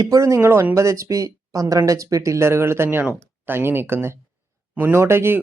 ഇപ്പോഴും നിങ്ങൾ 9 HP 12 HP ടില്ലറുകൾ തന്നെയാണോ തങ്ങി നിൽക്കുന്നത്? മുന്നോട്ടേക്ക്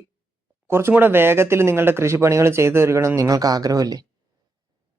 കുറച്ചും കൂടെ വേഗത്തിൽ നിങ്ങളുടെ കൃഷിപ്പണികൾ ചെയ്തു തരികണമെന്ന് നിങ്ങൾക്ക് ആഗ്രഹമില്ലേ?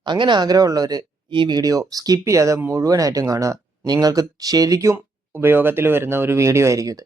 അങ്ങനെ ആഗ്രഹമുള്ളവർ ഈ വീഡിയോ സ്കിപ്പ് ചെയ്യാതെ മുഴുവനായിട്ടും കാണുക. നിങ്ങൾക്ക് ശരിക്കും ഉപയോഗത്തിൽ വരുന്ന ഒരു വീഡിയോ ആയിരിക്കും ഇത്.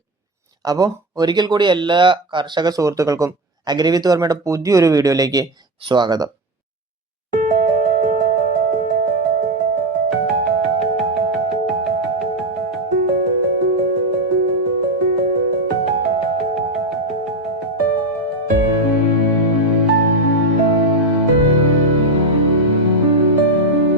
അപ്പോൾ ഒരിക്കൽ കൂടി എല്ലാ കർഷക സുഹൃത്തുക്കൾക്കും അഗ്രിവിത്ത് വർമ്മയുടെ പുതിയൊരു വീഡിയോയിലേക്ക് സ്വാഗതം.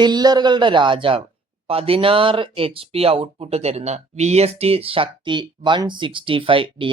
ടില്ലറുകളുടെ രാജാവ് 16 HP ഔട്ട്പുട്ട് തരുന്ന VST ശക്തി 165Di.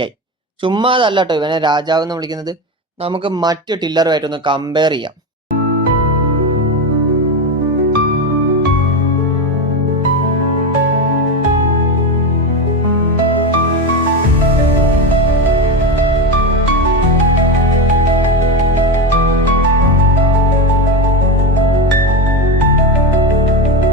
ചുമ്മാതല്ല കേട്ടോ ഇവനെ രാജാവ് എന്ന് വിളിക്കുന്നത്. നമുക്ക് മറ്റു ടില്ലറുമായിട്ടൊന്ന് കമ്പയർ ചെയ്യാം.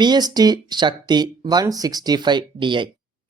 VST ശക്തി 165Di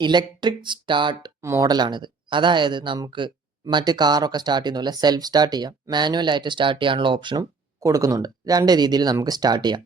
ഇലക്ട്രിക് സ്റ്റാർട്ട് മോഡലാണിത്. അതായത് നമുക്ക് മറ്റ് കാറൊക്കെ സ്റ്റാർട്ട് ചെയ്യുന്ന പോലെ സെൽഫ് സ്റ്റാർട്ട് ചെയ്യാം, മാനുവലായിട്ട് സ്റ്റാർട്ട് ചെയ്യാനുള്ള ഓപ്ഷനും കൊടുക്കുന്നുണ്ട്. രണ്ട് രീതിയിൽ നമുക്ക് സ്റ്റാർട്ട് ചെയ്യാം.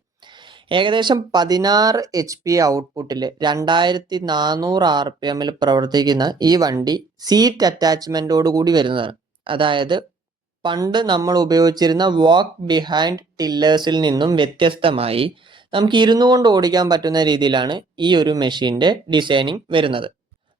ഏകദേശം 16 HP ഔട്ട്പുട്ടിൽ 2400 RPM പ്രവർത്തിക്കുന്ന ഈ വണ്ടി സീറ്റ് അറ്റാച്ച്മെൻറ്റോട് കൂടി വരുന്നതാണ്. അതായത് പണ്ട് നമ്മൾ ഉപയോഗിച്ചിരുന്ന വാക്ക് ബിഹൈൻഡ് ടില്ലേഴ്സിൽ നിന്നും വ്യത്യസ്തമായി നമുക്ക് ഇരുന്നു കൊണ്ട് ഓടിക്കാൻ പറ്റുന്ന രീതിയിലാണ് ഈ ഒരു മെഷീൻ്റെ ഡിസൈനിങ് വരുന്നത്.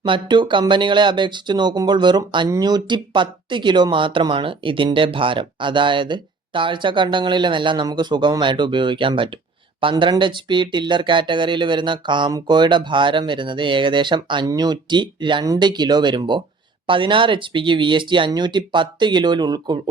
മറ്റു കമ്പനികളെ അപേക്ഷിച്ച് നോക്കുമ്പോൾ വെറും 510 കിലോ മാത്രമാണ് ഇതിൻ്റെ ഭാരം. അതായത് താഴ്ചക്കണ്ടങ്ങളിലുമെല്ലാം നമുക്ക് സുഗമമായിട്ട് ഉപയോഗിക്കാൻ പറ്റും. 12 HP ടില്ലർ കാറ്റഗറിയിൽ വരുന്ന കാംകോയുടെ ഭാരം വരുന്നത് ഏകദേശം 502 കിലോ വരുമ്പോൾ 16 HPക്ക് VST 510 കിലോയിൽ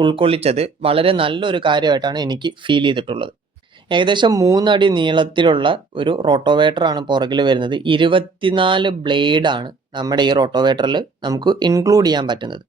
ഉൾക്കൊള്ളിച്ചത് വളരെ നല്ലൊരു കാര്യമായിട്ടാണ് എനിക്ക് ഫീൽ ചെയ്തിട്ടുള്ളത്. ഏകദേശം 3 അടി നീളത്തിലുള്ള ഒരു റോട്ടോവേറ്റർ ആണ് പുറകിൽ വരുന്നത്. 24 ബ്ലേഡാണ് നമ്മുടെ ഈ റോട്ടോവേറ്ററിൽ നമുക്ക് ഇൻക്ലൂഡ് ചെയ്യാൻ പറ്റുന്നത്.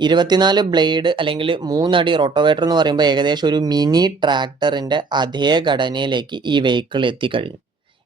24 ബ്ലേഡ് അല്ലെങ്കിൽ 3 അടി റോട്ടോവേറ്റർ എന്ന് പറയുമ്പോൾ ഏകദേശം ഒരു മിനി ട്രാക്ടറിൻ്റെ അതേ ഘടനയിലേക്ക് ഈ വെഹിക്കിൾ എത്തിക്കഴിഞ്ഞു.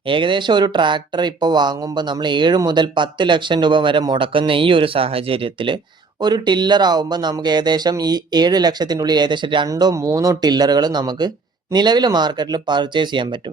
ഏകദേശം ഒരു ട്രാക്ടർ ഇപ്പോൾ വാങ്ങുമ്പോൾ നമ്മൾ 7 മുതൽ 10 ലക്ഷം രൂപ വരെ മുടക്കുന്ന ഈ ഒരു സാഹചര്യത്തിൽ ഒരു ടില്ലർ ആവുമ്പോൾ നമുക്ക് ഏകദേശം ഈ 7 ലക്ഷത്തിനുള്ളിൽ ഏകദേശം 2-3 ടില്ലറുകൾ നമുക്ക് നിലവിലെ മാർക്കറ്റിൽ പർച്ചേസ് ചെയ്യാൻ പറ്റും.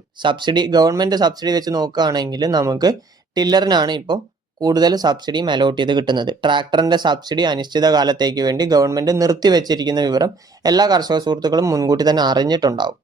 ഗവൺമെൻറ് സബ്സിഡി വെച്ച് നോക്കുകയാണെങ്കിൽ നമുക്ക് ടില്ലറിനാണ് ഇപ്പോൾ കൂടുതൽ സബ്സിഡിയും അലോട്ട് ചെയ്ത് കിട്ടുന്നത്. ട്രാക്ടറിൻ്റെ സബ്സിഡി അനിശ്ചിത കാലത്തേക്ക് വേണ്ടി ഗവൺമെൻറ് നിർത്തിവെച്ചിരിക്കുന്ന വിവരം എല്ലാ കർഷക സുഹൃത്തുക്കളും മുൻകൂട്ടി തന്നെ അറിഞ്ഞിട്ടുണ്ടാവും.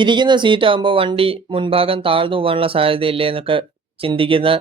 ഇരിക്കുന്ന സീറ്റ് ആകുമ്പോൾ വണ്ടി മുൻഭാഗം താഴ്ന്നു പോകാനുള്ള സാധ്യതയില്ലേ എന്നൊക്കെ ചിന്തിക്കുന്ന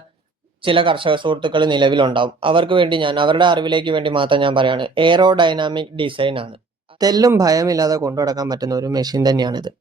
ചില കർഷക സുഹൃത്തുക്കൾ നിലവിലുണ്ടാവും. അവർക്ക് വേണ്ടി അവരുടെ അറിവിലേക്ക് വേണ്ടി മാത്രം ഞാൻ പറയുകയാണ്, എയറോഡൈനാമിക് ഡിസൈൻ ആണ്. തെല്ലും ഭയമില്ലാതെ കൊണ്ടുനടക്കാൻ പറ്റുന്ന ഒരു മെഷീൻ തന്നെയാണിത്.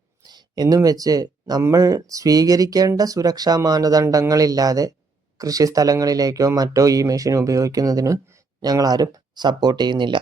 എന്നും വെച്ച് നമ്മൾ സ്വീകരിക്കേണ്ട സുരക്ഷാ മാനദണ്ഡങ്ങളില്ലാതെ കൃഷിസ്ഥലങ്ങളിലേക്കോ മറ്റോ ഈ മെഷീൻ ഉപയോഗിക്കുന്നതിന് ഞങ്ങൾ ആരും സപ്പോർട്ട് ചെയ്യുന്നില്ല.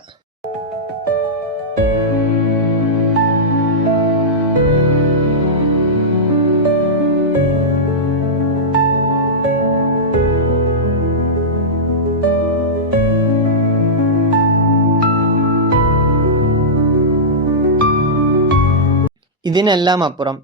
ഇതിനെല്ലാം അപ്പുറം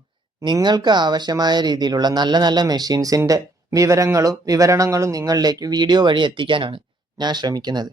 നിങ്ങൾക്ക് ആവശ്യമായ രീതിയിലുള്ള നല്ല നല്ല മെഷീൻസിൻ്റെ വിവരണങ്ങളും നിങ്ങളിലേക്ക് വീഡിയോ വഴി എത്തിക്കാനാണ് ഞാൻ ശ്രമിക്കുന്നത്.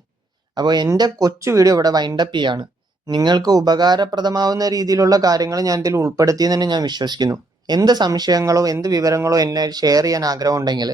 അപ്പോൾ എൻ്റെ കൊച്ചു വീഡിയോ ഇവിടെ വൈൻഡപ്പ് ചെയ്യാണ്. നിങ്ങൾക്ക് ഉപകാരപ്രദമാവുന്ന രീതിയിലുള്ള കാര്യങ്ങൾ ഞാൻ ഇതിൽ ഉൾപ്പെടുത്തിയെന്ന് തന്നെ ഞാൻ വിശ്വസിക്കുന്നു. എന്ത് സംശയങ്ങളോ എന്ത് വിവരങ്ങളോ എന്നെ ഷെയർ ചെയ്യാൻ ആഗ്രഹം ഉണ്ടെങ്കിൽ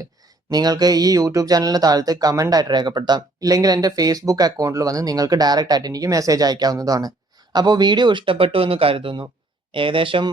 നിങ്ങൾക്ക് ഈ യൂട്യൂബ് ചാനലിന് താഴത്ത് കമൻ്റ് ആയിട്ട് രേഖപ്പെടുത്താം. ഇല്ലെങ്കിൽ എൻ്റെ ഫേസ്ബുക്ക് അക്കൗണ്ടിൽ വന്ന് നിങ്ങൾക്ക് ഡയറക്റ്റ് ആയിട്ട് എനിക്ക് മെസ്സേജ് അയക്കാവുന്നതാണ്. അപ്പോൾ വീഡിയോ ഇഷ്ടപ്പെട്ടു എന്ന് കരുതുന്നു. ഏകദേശം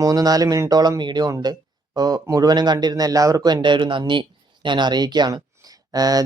3-4 മിനിറ്റോളം വീഡിയോ ഉണ്ട്. അപ്പോൾ മുഴുവനും കണ്ടിരുന്ന എല്ലാവർക്കും എൻ്റെ ഒരു നന്ദി ഞാൻ അറിയിക്കുകയാണ്.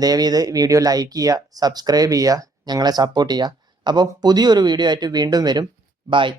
ദയവ് ചെയ്ത് വീഡിയോ ലൈക്ക് ചെയ്യുക, സബ്സ്ക്രൈബ് ചെയ്യുക, ഞങ്ങളെ സപ്പോർട്ട് ചെയ്യുക. അപ്പോൾ പുതിയൊരു വീഡിയോ ആയിട്ട് വീണ്ടും വരും. ബൈ.